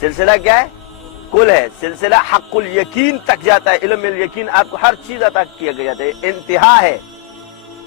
سلسلہ کیا ہے؟ کل ہے. سلسلہ حق الیقین تک جاتا ہے. علم الیقین آپ کو ہر چیز عطا کیا گیا جاتا ہے. انتہا ہے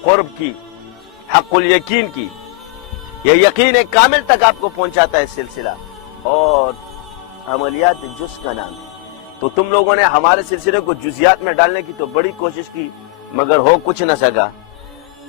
قرب کی، حق الیقین کی. یہ یقین کامل تک آپ کو پہنچاتا ہے سلسلہ. اور عملیات جز کا نام ہے. تو تم لوگوں نے ہمارے سلسلے کو جزیات میں ڈالنے کی تو بڑی کوشش کی مگر ہو کچھ نہ سکا.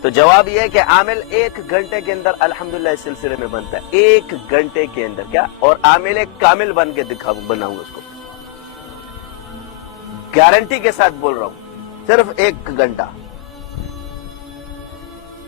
تو جواب یہ ہے کہ عامل 1 گھنٹے کے اندر الحمدللہ اس سلسلے میں بنتا ہے. 1 گھنٹے کے اندر. کیا؟ اور عامل کامل بن کے بناؤں اس کو. گارنٹی کے ساتھ بول رہا ہوں. صرف 1 گھنٹہ.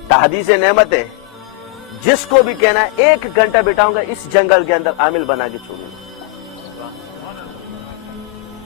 تحدیث نعمت ہے. جس کو بھی کہنا ہے 1 گھنٹہ بٹاؤں گا اس جنگل کے اندر عامل بنا کے چھوڑوں گا.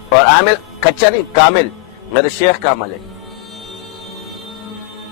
اور عامل کچا نہیں، کامل. میرے شیخ کا عمل ہے.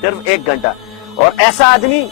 صرف 1 گھنٹہ. اور ایسا آدمی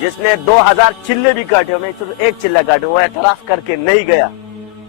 جس نے 2000 چلے بھی کاٹے ہو، میں صرف 1 چلہ کاٹے، وہ اعتراف کر کے نہیں گیا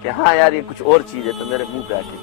کہ ہاں یار یہ کچھ اور چیز ہے، تو میرے منہ پہ آ کے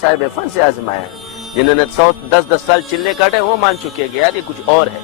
صاحب فن سے آزمایا ہے. جنہوں نے 10 سال چلے کاٹے وہ مان چکے کہ یار یہ کچھ اور ہے.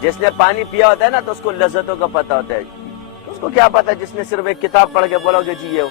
جس نے پانی پیا ہوتا ہے نا تو اس کو لذتوں کا پتہ ہوتا ہے. اس کو کیا پتا جس نے صرف ایک کتاب پڑھ کے بولا کہ جی یہ ہو.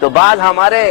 تو بعض ہمارے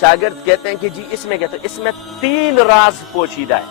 شاگرد کہتے ہیں کہ جی اس میں کہتے ہیں اس میں 3 راز پوشیدہ ہے.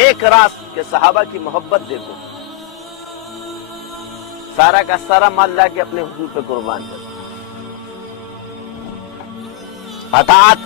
ایک راز کہ صحابہ کی محبت دیکھو، سارا کا سارا مال لا کے اپنے حضور پہ قربان کر. اطاعت.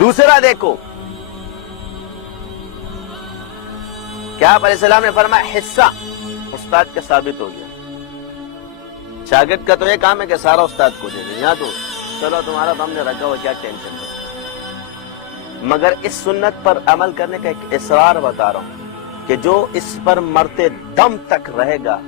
دوسرا دیکھو کیا آپ علیہ السلام نے فرمایا حصہ استاد کا ثابت ہو گیا. شاگرد کا تو یہ کام ہے کہ سارا استاد کو دے دیں. یہاں تو چلو تمہارا تو ہم نے رکھا ہوا، کیا ٹینشن ہے. مگر اس سنت پر عمل کرنے کا ایک اصرار بتا رہا ہوں کہ جو اس پر مرتے دم تک رہے گا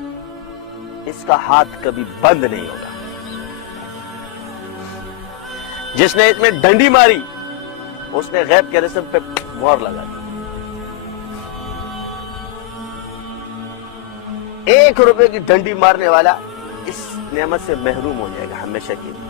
اس کا ہاتھ کبھی بند نہیں ہوگا. جس نے اس میں ڈنڈی ماری اس نے غیب کے رسم پہ مہر لگا دی. 1 روپے کی ڈنڈی مارنے والا اس نعمت سے محروم ہو جائے گا ہمیشہ کے لیے.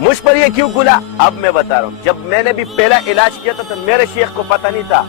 مجھ پر یہ کیوں گلا؟ اب میں بتا رہا ہوں. جب میں نے بھی پہلا علاج کیا تھا تو میرے شیخ کو پتہ نہیں تھا.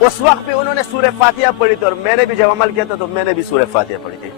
اس وقت بھی انہوں نے سورہ فاتحہ پڑھی تھی اور میں نے بھی جب عمل کیا تھا تو میں نے بھی سورہ فاتحہ پڑھی تھی.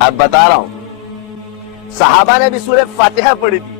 اب بتا رہا ہوں صحابہ نے بھی سورہ فاتحہ پڑھی تھی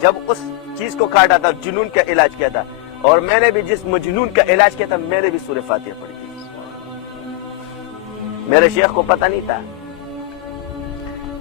جب اس چیز کو کاٹا تھا، جنون کا علاج کیا تھا. اور میں نے بھی جس مجنون کا علاج کیا تھا میں نے بھی سورہ فاتحہ پڑھی تھی. میرے شیخ کو پتہ نہیں تھا.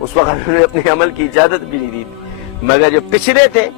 اس وقت انہوں نے اپنے عمل کی اجازت بھی نہیں دی تھی. مگر جو پچھڑے تھے،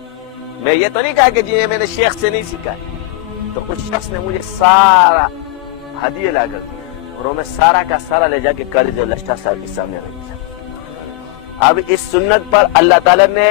میں یہ تو نہیں کہا کہ جی میں نے شیخ سے نہیں سیکھا، تو اس شخص نے مجھے سارا ہدیہ لا کر دیا اور میں سارا کا سارا لے جا کے کالج لشٹا صاحب کے سامنے رکھ دیا. اب اس سنت پر اللہ تعالیٰ نے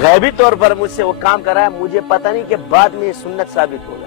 غیبی طور پر مجھ سے وہ کام کرایا. مجھے پتہ نہیں کہ بعد میں یہ سنت ثابت ہوگا.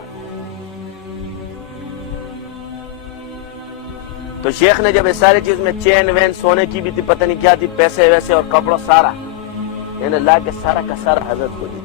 تو شیخ نے جب اس ساری چیز میں چین وین سونے کی بھی تھی، پتہ نہیں کیا تھی، پیسے ویسے اور کپڑا سارا انہیں لا کے سارا کا سارا حضرت کو دی.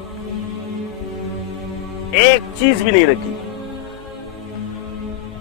ایک چیز بھی نہیں رکھی.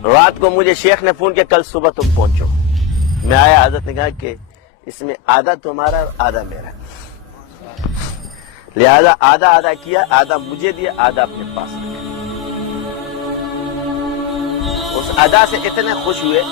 رات کو مجھے شیخ نے فون کیا کل صبح تم پہنچو. میں آیا. حضرت نے کہا کہ اس میں آدھا تمہارا اور آدھا میرا، لہذا آدھا کیا، آدھا مجھے دیا، آدھا اپنے پاس رکھا. اس ادا سے اتنے خوش ہوئے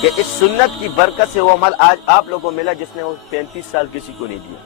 کہ اس سنت کی برکت سے وہ عمل آج آپ لوگوں کو ملا جس نے وہ 35 سال کسی کو نہیں دیا.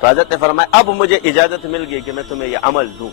تو حضرت نے فرمایا اب مجھے اجازت مل گئی کہ میں تمہیں یہ عمل دوں.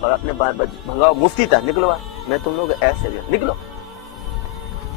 اور اپنے بھگاؤ مفتی تھا، نکلو میں تم لوگ ایسے گیا، نکلو.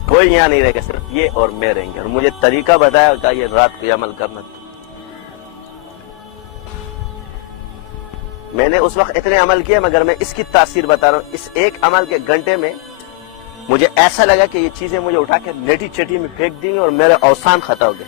کوئی یہاں نہیں رہے گا، صرف یہ اور میں رہیں گے. اور مجھے طریقہ بتایا ہوتا یہ رات کو یہ عمل کرنا. میں نے اس وقت اتنے عمل کیا مگر میں اس کی تاثیر بتا رہا ہوں. اس ایک عمل کے گھنٹے میں مجھے ایسا لگا کہ یہ چیزیں مجھے اٹھا کے نیٹی چٹی میں پھینک دیں گے اور میرے اوسان ختم ہو گئے.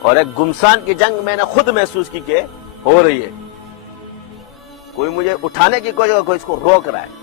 اور ایک گمسان کی جنگ میں نے خود محسوس کی کہ ہو رہی ہے. کوئی مجھے اٹھانے کی کوئی اس کو روک رہا ہے.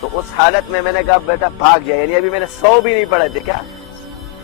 تو اس حالت میں میں نے کہا بیٹا بھاگ جائے. یعنی ابھی میں نے 100 بھی نہیں پڑھے تھے. کیا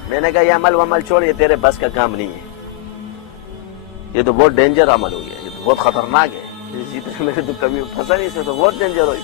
میں نے کہا یہ عمل چھوڑ، یہ تیرے بس کا کام نہیں ہے. یہ تو بہت ڈینجر عمل ہو گیا، یہ تو بہت خطرناک ہے. اسی طرح میرے تو کبھی پھنسا نہیں، سے تو بہت ڈینجر ہوئی.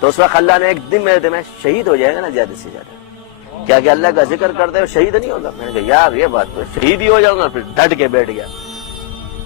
تو اس وقت اللہ نے ایک دن میرے دل میں شہید ہو جائے گا نا زیادہ سے زیادہ. کیا کہ اللہ کا ذکر کرتے ہوئے شہید نہیں ہوگا؟ میں نے کہا یار یہ بات تو شہید ہی ہو جاؤں گا. پھر ڈٹ کے بیٹھ گیا،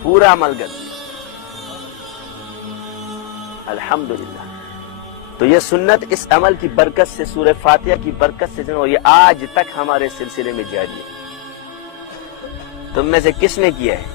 پورا عمل کر دیا. الحمدللہ. تو یہ سنت اس عمل کی برکت سے، سورہ فاتحہ کی برکت سے جو یہ آج تک ہمارے سلسلے میں جاری ہے. تم میں سے کس نے کیا ہے؟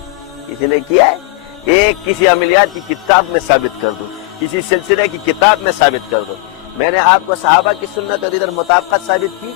کسی نے کیا ہے؟ ایک کسی عملیات کی کتاب میں ثابت کر دو، کسی سلسلے کی کتاب میں ثابت کر دو. میں نے آپ کو صحابہ کی سنت اور ادھر مطابقت ثابت کی.